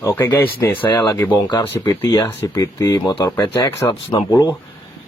Oke guys, nih saya lagi bongkar CVT ya, CVT motor PCX 160.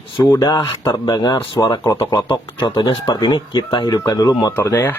Sudah terdengar suara klotok-klotok. Contohnya seperti ini, kita hidupkan dulu motornya ya.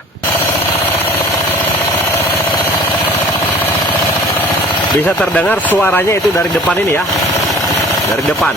Bisa terdengar suaranya itu dari depan ini ya. Dari depan.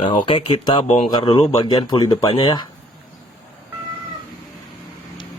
Nah oke, kita bongkar dulu bagian puli depannya ya.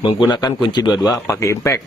Menggunakan kunci 22 pakai impact.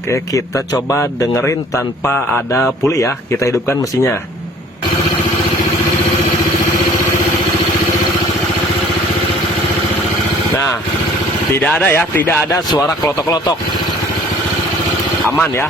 Oke, kita coba dengerin tanpa ada puli ya. Kita hidupkan mesinnya. Nah, tidak ada ya, tidak ada suara klotok-klotok. Aman ya.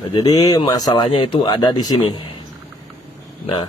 Nah, jadi masalahnya itu ada di sini. Nah,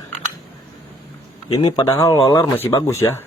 ini padahal roller masih bagus ya.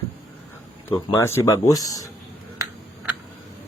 Tuh, masih bagus.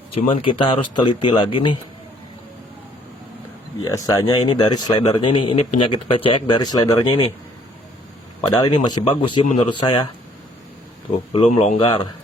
Cuman kita harus teliti lagi nih. Biasanya ini dari slidernya ini. Ini penyakit PCX dari slidernya ini. Padahal ini masih bagus sih menurut saya. Tuh, belum longgar.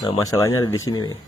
Nah, masalahnya ada di sini nih.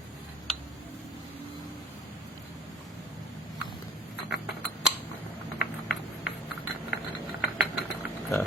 Nah,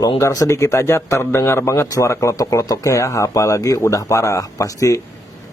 longgar sedikit aja terdengar banget suara klotok-klotoknya ya, apalagi udah parah, pasti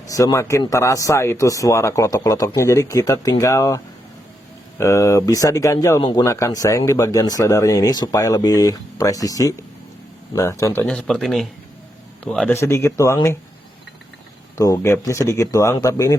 semakin terasa itu suara klotok-klotoknya. Jadi kita tinggal bisa diganjal menggunakan seng di bagian slidernya ini supaya lebih presisi. Nah, contohnya seperti ini. Tuh, ada sedikit doang nih. Tuh, gapnya sedikit doang, tapi ini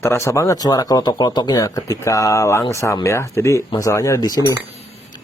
terasa banget suara klotok-klotoknya ketika langsam ya. Jadi masalahnya di sini.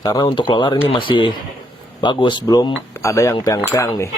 Karena untuk roller ini masih bagus, belum ada yang peang-peang nih.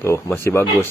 Tuh, masih bagus.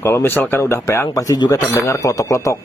Kalau misalkan udah peang, pasti juga terdengar klotok-klotok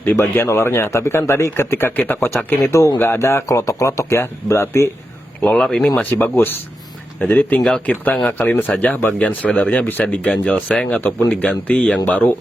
di bagian rollernya. Tapi kan tadi ketika kita kocakin itu nggak ada klotok-klotok ya. Berarti roller ini masih bagus. Nah, jadi tinggal kita ngakalin saja bagian slidernya bisa diganjel seng ataupun diganti yang baru.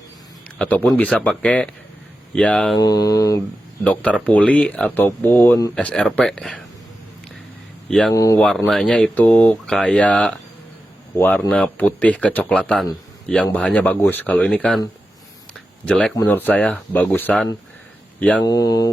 Ataupun bisa pakai yang dokter puli ataupun SRP yang warnanya itu kayak warna putih kecoklatan yang bahannya bagus. Kalau ini kan jelek menurut saya, bagusan yang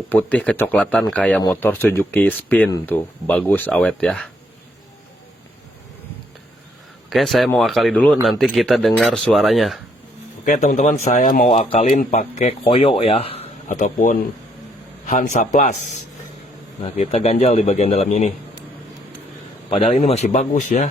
putih kecoklatan kayak motor Suzuki Spin tuh, bagus awet ya. Oke, saya mau akali dulu, nanti kita dengar suaranya. Oke teman-teman, saya mau akalin pakai koyo ya, ataupun Hansa Plus. Nah, kita ganjal di bagian dalam ini. Padahal ini masih bagus ya.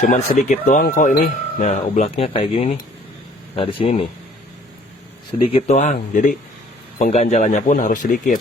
Cuman sedikit doang kok ini. Nah, oblaknya kayak gini nih. Nah, di sini nih. Sedikit doang. Jadi pengganjalannya pun harus sedikit.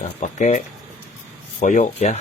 Nah, pakai koyo ya.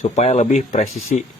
Supaya lebih presisi.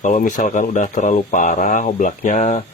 Kalau misalkan udah terlalu parah oblaknya,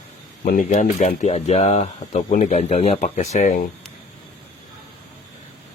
mendingan diganti aja ataupun diganjalnya pakai seng.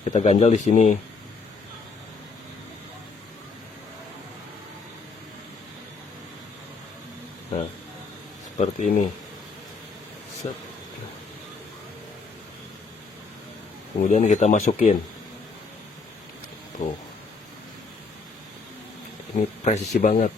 Kita ganjal di sini. Nah, seperti ini. Set. Kemudian kita masukin. Tuh. Ini presisi banget.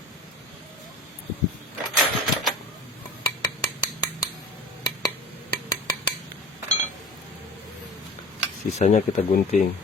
Sisanya kita gunting.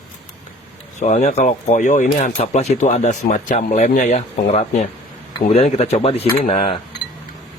Soalnya kalau koyo ini Hansa Plus itu ada semacam lemnya ya, pengeratnya. Kemudian kita coba di sini. Nah,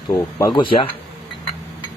tuh bagus ya,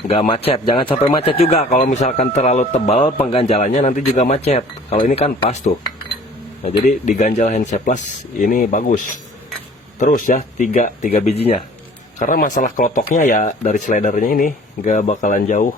nggak macet. Jangan sampai macet juga. Kalau misalkan terlalu tebal pengganjalannya nanti juga macet. Kalau ini kan pas tuh. Nah, jadi diganjal Hansa Plus ini bagus. Terus ya, tiga bijinya. Karena masalah kelotoknya ya dari slidernya ini nggak bakalan jauh.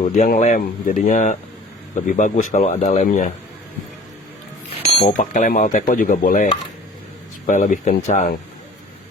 Tuh dia ngelem, jadinya lebih bagus kalau ada lemnya. Mau pakai lem Alteco juga boleh, supaya lebih kencang.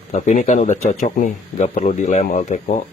Tapi ini kan udah cocok nih, nggak perlu dilem Alteco.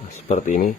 Nah, seperti ini.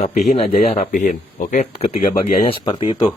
Rapihin aja ya, rapihin. Oke, ketiga bagiannya seperti itu.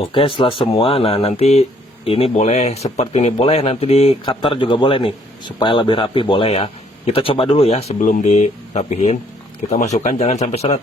Oke, setelah semua, nah nanti ini boleh seperti ini, boleh nanti di cutter juga boleh nih, supaya lebih rapi boleh ya. Kita coba dulu ya sebelum dirapihin. Kita masukkan, jangan sampai seret.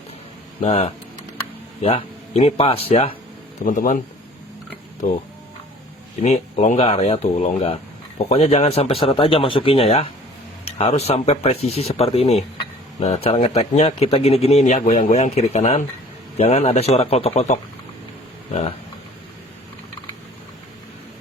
Nah, ya, ini pas ya, teman-teman. Tuh, ini longgar ya, tuh longgar. Pokoknya jangan sampai seret aja masukinya ya. Harus sampai presisi seperti ini. Nah, cara ngeteknya kita gini-giniin ya, goyang-goyang kiri kanan. Jangan ada suara klotok-klotok. Nah,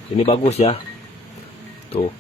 ini bagus ya. Tuh.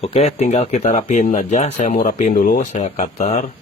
Oke, tinggal kita rapihin aja. Saya mau rapihin dulu, saya cutter.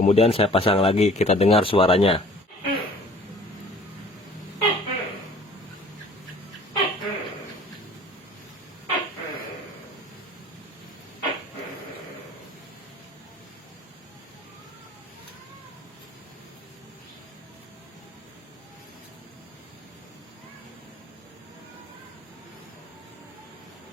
Kemudian saya pasang lagi, kita dengar suaranya.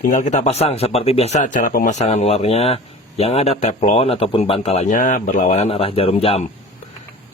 Tinggal kita pasang seperti biasa. Cara pemasangan rolernya yang ada teflon ataupun bantalannya berlawanan arah jarum jam.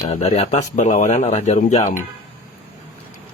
Nah, dari atas berlawanan arah jarum jam.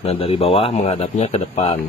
Nah, dari bawah menghadapnya ke depan.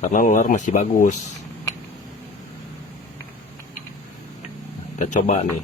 Karena roller masih bagus. Kita coba nih.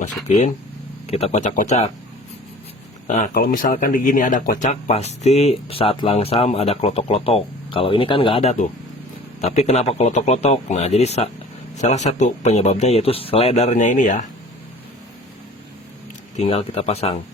Masukin, kita kocak-kocak. Nah, kalau misalkan di gini ada kocak, pasti saat langsam ada klotok-klotok. Kalau ini kan nggak ada tuh. Tapi kenapa klotok-klotok? Nah, jadi salah satu penyebabnya yaitu slidernya ini ya. Tinggal kita pasang.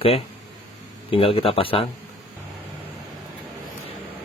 Oke, tinggal kita pasang.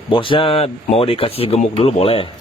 Bosnya mau dikasih gemuk dulu boleh.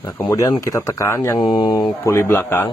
Nah, kemudian kita tekan yang puli belakang.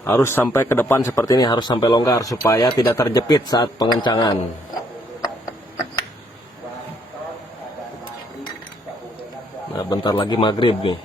Harus sampai ke depan seperti ini, harus sampai longgar supaya tidak terjepit saat pengencangan. Nah, bentar lagi maghrib nih.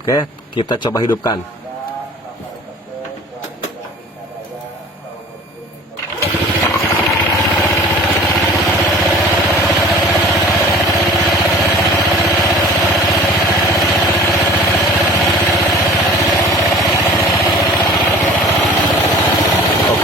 Oke, kita coba hidupkan.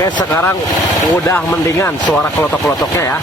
Oke, sekarang udah mendingan suara klotok-klotoknya ya.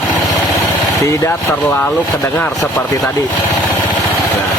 Tidak terlalu kedengar seperti tadi. Nah.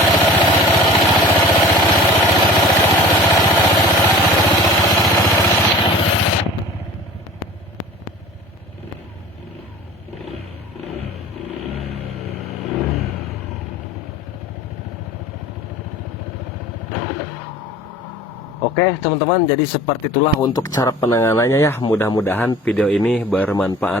Oke teman-teman, jadi seperti itulah untuk cara penanganannya ya. Mudah-mudahan video ini bermanfaat